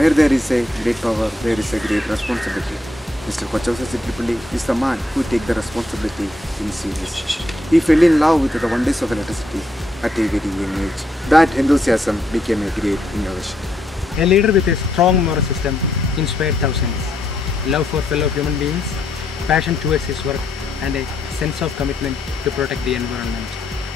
Where there is a great power, there is a great responsibility. Mr. Kochouseph Chittilappilly is the man who takes the responsibility in serious. He fell in love with the wonders of electricity at a very young age. That enthusiasm became a great innovation. A leader with a strong moral system inspired thousands. Love for fellow human beings, passion towards his work, and a sense of commitment to protect the environment.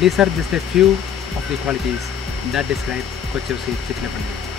These are just a few of the qualities that describe Kochouseph Chittilappilly.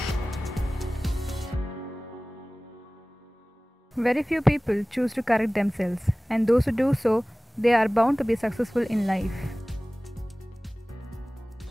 Very few people choose to correct themselves, and those who do so, they are bound to be successful in life.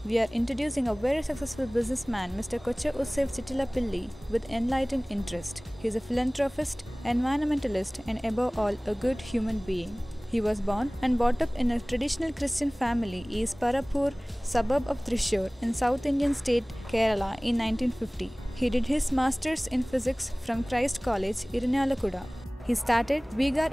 We are introducing a very successful businessman, Mr. Kochouseph Chittilappilly, with enlightened interest. He is a philanthropist, environmentalist, and above all, a good human being. He was born and brought up in a traditional Christian family in Parapur, suburb of Thrissur, in South Indian state Kerala in 1950. He did his masters in physics from Christ College, Irunalakuda. He started V-Guard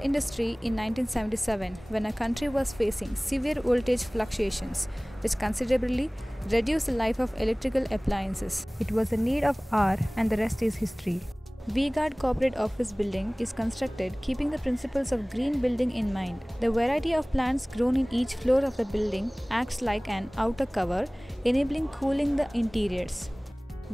industry in 1977 when our country was facing severe voltage fluctuations, which considerably reduced the life of electrical appliances. It was the need of hour, and the rest is history. V-Guard corporate office building is constructed keeping the principles of green building in mind. The variety of plants grown in each floor of the building acts like an outer cover, enabling cooling the interiors.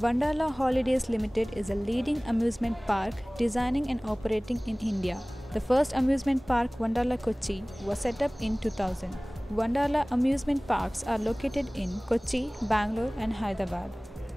Wonderla Holidays Limited is a leading amusement park designing and operating in India. The first amusement park, Wonderla Kochi, was set up in 2000. Wonderla amusement parks are located in Kochi, Bangalore and Hyderabad.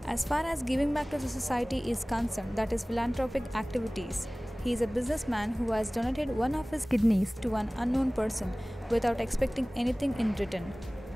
As far as giving back to the society is concerned, that is philanthropic activities, he is a businessman who has donated one of his kidneys to an unknown person without expecting anything in return,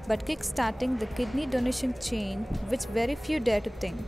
but kick-starting the kidney donation chain which very few dare to think.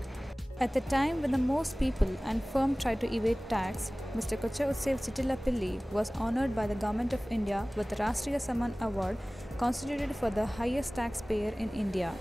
At the time when the most people and firms tried to evade tax, Mr. Kochouseph Chittilappilly was honoured by the Government of India with the Rashtriya Samman Award, constituted for the highest taxpayer in India.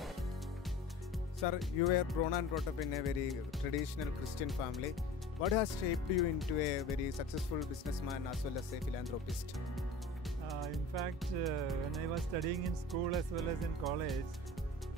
Sir, you were born and brought up in a very traditional Christian family. What has shaped you into a very successful businessman as well as a philanthropist? In fact, when I was studying in school as well as in college,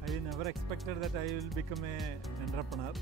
I never expected that I will become an entrepreneur.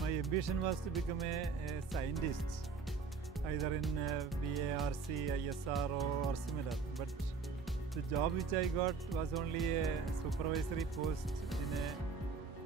My ambition was to become a scientist, either in BARC, ISRO or similar. But the job which I got was only a supervisory post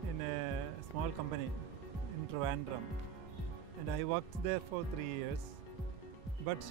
in a small company in Trivandrum. And I worked there for 3 years. But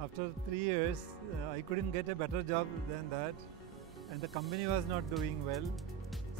after 3 years, I couldn't get a better job than that. And the company was not doing well.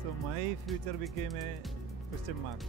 So my future became a question mark.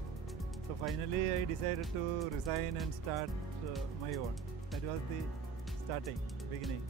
So finally I decided to resign and start my own. That was the beginning.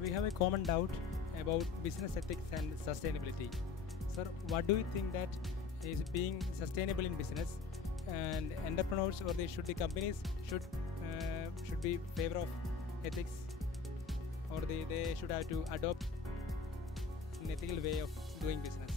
We have a common doubt about business ethics and sustainability. Sir, what do you think that is being sustainable in business, and entrepreneurs or the companies should be favor of ethics, or they should have to adopt an ethical way of doing business?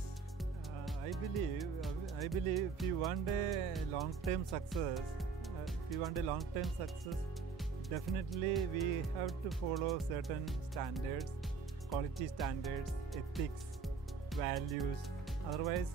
I believe if you want a long-term success, definitely we have to follow certain standards, quality standards, ethics, values. Otherwise,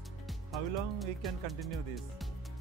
how long we can continue this?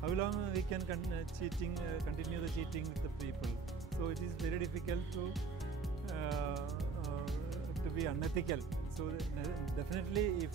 How long we can continue the cheating with the people? So it is very difficult to be unethical. So definitely, if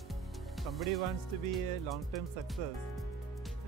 somebody wants to be a long-term success,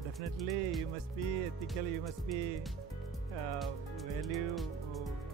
definitely you must be ethical, you must be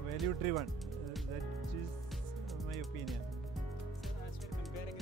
value-driven. That is my opinion. So as we are comparing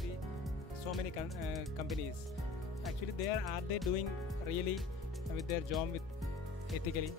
so many companies, actually are they doing really with their job with ethically?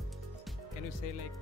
Can you say like?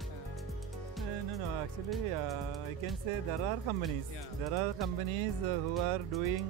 No. Actually, I can say there are companies. Yeah. There are companies who are doing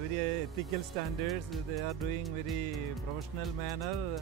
very ethical standards. They are doing very professional manner.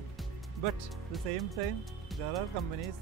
But at the same time, there are companies.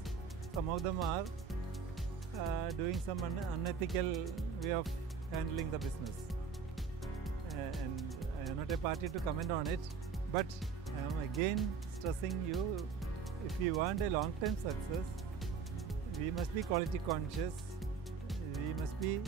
Some of them are doing some unethical way of handling the business. And I am not a party to comment on it. But I am again stressing you: if you want a long-term success, we must be quality conscious, we must be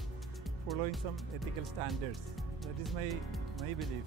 following some ethical standards. That is my belief.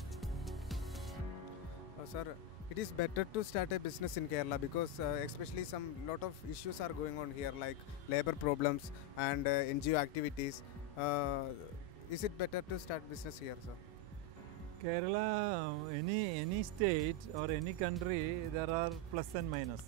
Sir, it is better to start a business in Kerala because especially some lot of issues are going on here like labor problems and NGO activities. Is it better to start business here, sir? Kerala, any state or any country, there are plus and minus.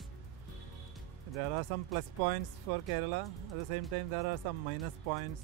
There are some plus points for Kerala. At the same time, there are some minus points.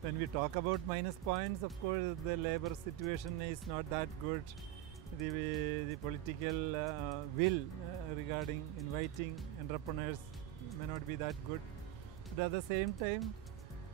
When we talk about minus points, of course, the labor situation is not that good. The political will regarding inviting entrepreneurs may not be that good. But at the same time,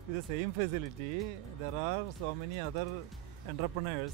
with the same facility, there are so many other entrepreneurs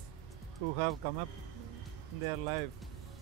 who have come up in their life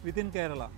within Kerala.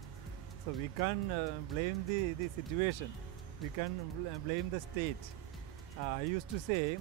So we can't blame the situation, we can't blame the state. I used to say,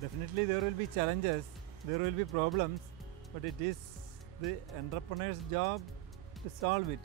definitely there will be challenges, there will be problems, but it is the entrepreneur's job to solve it.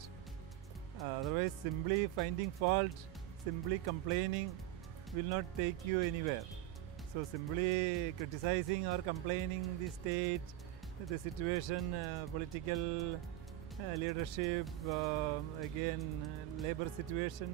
Otherwise, simply finding fault, simply complaining will not take you anywhere. So simply criticizing or complaining the state, the situation, political leadership, again labor situation,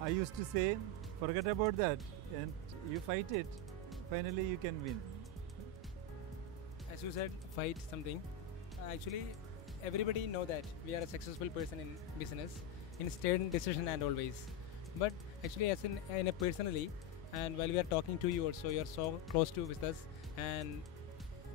I used to say, forget about that and you fight it, finally you can win. As you said, fight something. Actually, everybody know that we are a successful person in business, in certain decision and always. But actually, as in a personally, and while we are talking to you also, you are so close to with us, and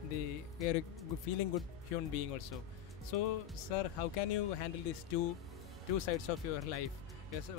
we are a feeling good human being also. So, sir, how can you handle these two sides of your life? Yes,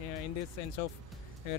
in this sense of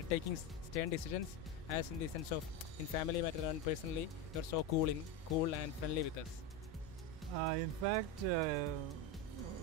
taking stern decisions, as in the sense of in family matter and personally, you are so cool and friendly with us. In fact,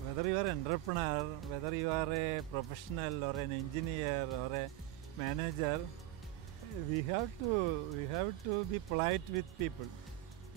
whether you are an entrepreneur, whether you are a professional or an engineer or a manager, we have to be polite with people.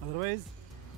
Otherwise,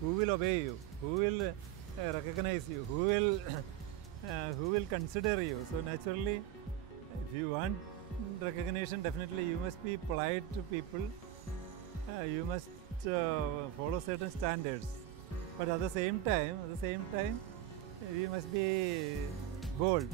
who will obey you? Who will recognize you? Who will consider you? So naturally, if you want recognition, definitely you must be polite to people. You must follow certain standards. But at the same time, we must be bold.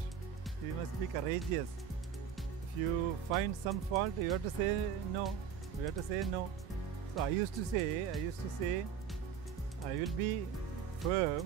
We must be courageous. If you find some fault, you have to say no. You have to say no. So I used to say, I will be firm,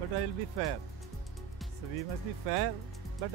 but I will be fair. So we must be fair, but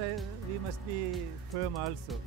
we must be firm also.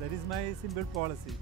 That is my simple policy.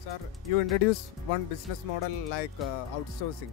Sir, you introduced one business model like outsourcing.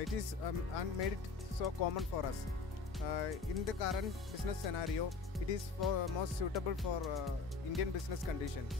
It is and made it so common for us. In the current business scenario, it is most suitable for Indian business conditions.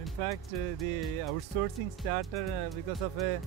In fact, the outsourcing started because of a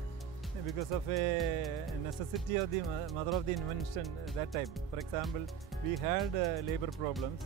necessity of the mother of the invention that time. For example, we had labor problems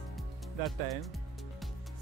that time.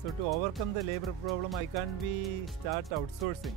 So to overcome the labor problem, I can't start outsourcing.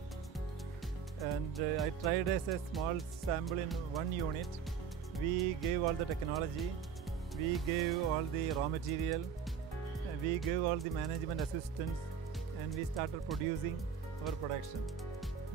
And I tried as a small sample in one unit. We gave all the technology, we gave all the raw material, we gave all the management assistance, and we started producing our production.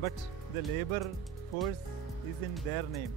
But the labor force is in their name,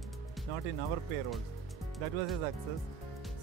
not in our payrolls. That was a success.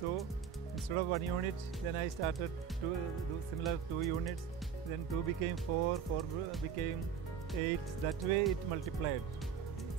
So instead of one unit, then I started to do similar 2 units, then 2 became 4, 4 became 8, that way it multiplied.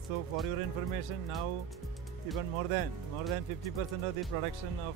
So for your information, now even more than 50% of the production of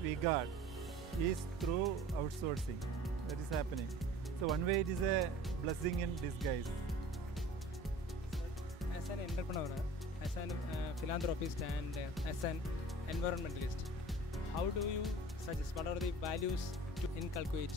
we got is through outsourcing. That is happening. So one way it is a blessing in disguise. As an entrepreneur, as a philanthropist and as an environmentalist, how do you suggest, what are the values to inculcate,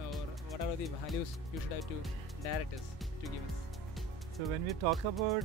or what are the values you should have to direct us to give us? So when we talk about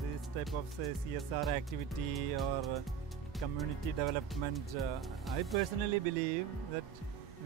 this type of say CSR activity or community development, I personally believe that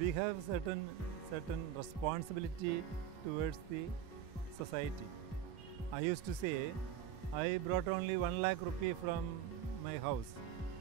we have certain responsibility towards the society. I used to say, I brought only 1 lakh rupee from my house,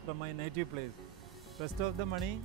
from my native place. Rest of the money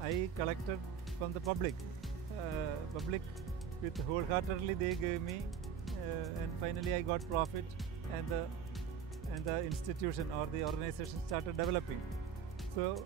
I collected from the public. Public with wholeheartedly they gave me, and finally I got profit, and the and the institution or the organization started developing. So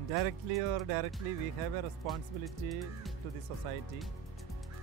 indirectly or directly we have a responsibility to the society,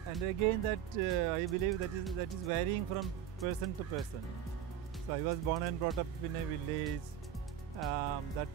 and again that I believe that is varying from person to person. So I was born and brought up in a village. That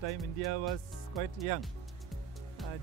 time India was quite young,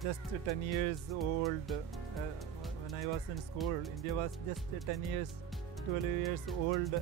just 10 years old. When I was in school, India was just 10 years, 12 years old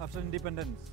after independence.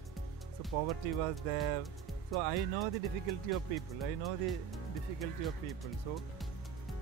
So poverty was there. So I know the difficulty of people.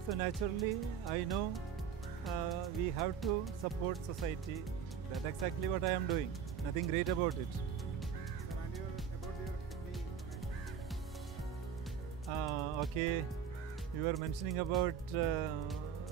So naturally, I know we have to support society. That's exactly what I am doing. Nothing great about it. Sir, and about your kidney donation? Okay, you were mentioning about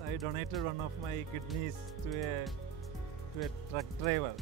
I donated one of my kidneys to a truck driver,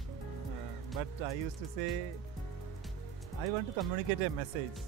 but I used to say I want to communicate a message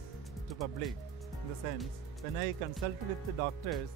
to public, in the sense when I consult with the doctors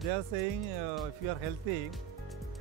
they are saying if you are healthy,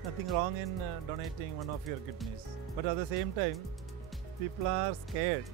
nothing wrong in donating one of your kidneys, but at the same time people are scared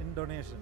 in donation.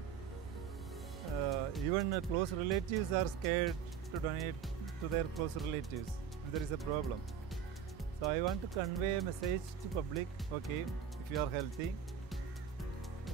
Even close relatives are scared to donate to their close relatives if there is a problem. So I want to convey a message to public. Okay, if you are healthy,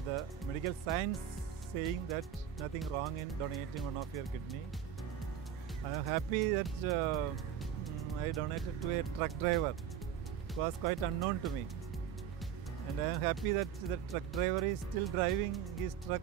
the medical science saying that nothing wrong in donating one of your kidney. I am happy that I donated to a truck driver. It was quite unknown to me, and I am happy that the truck driver is still driving his truck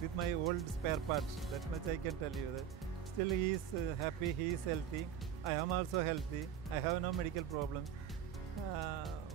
with my old spare parts. That much I can tell you. That still he is happy, he is healthy. I am also healthy. I have no medical problems.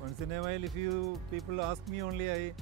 Once in a while, if you people ask me only,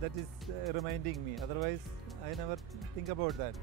that is reminding me. Otherwise, I never think about that.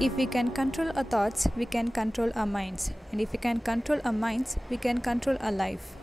If we can control our thoughts, we can control our minds. And if we can control our minds, we can control our life.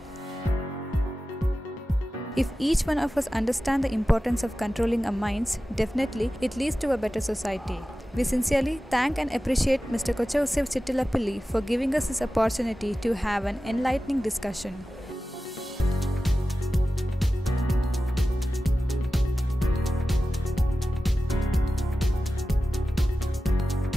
If each one of us understand the importance of controlling our minds, definitely it leads to a better society. We sincerely thank and appreciate Mr. Kochouseph Chittilappilly for giving us this opportunity to have an enlightening discussion.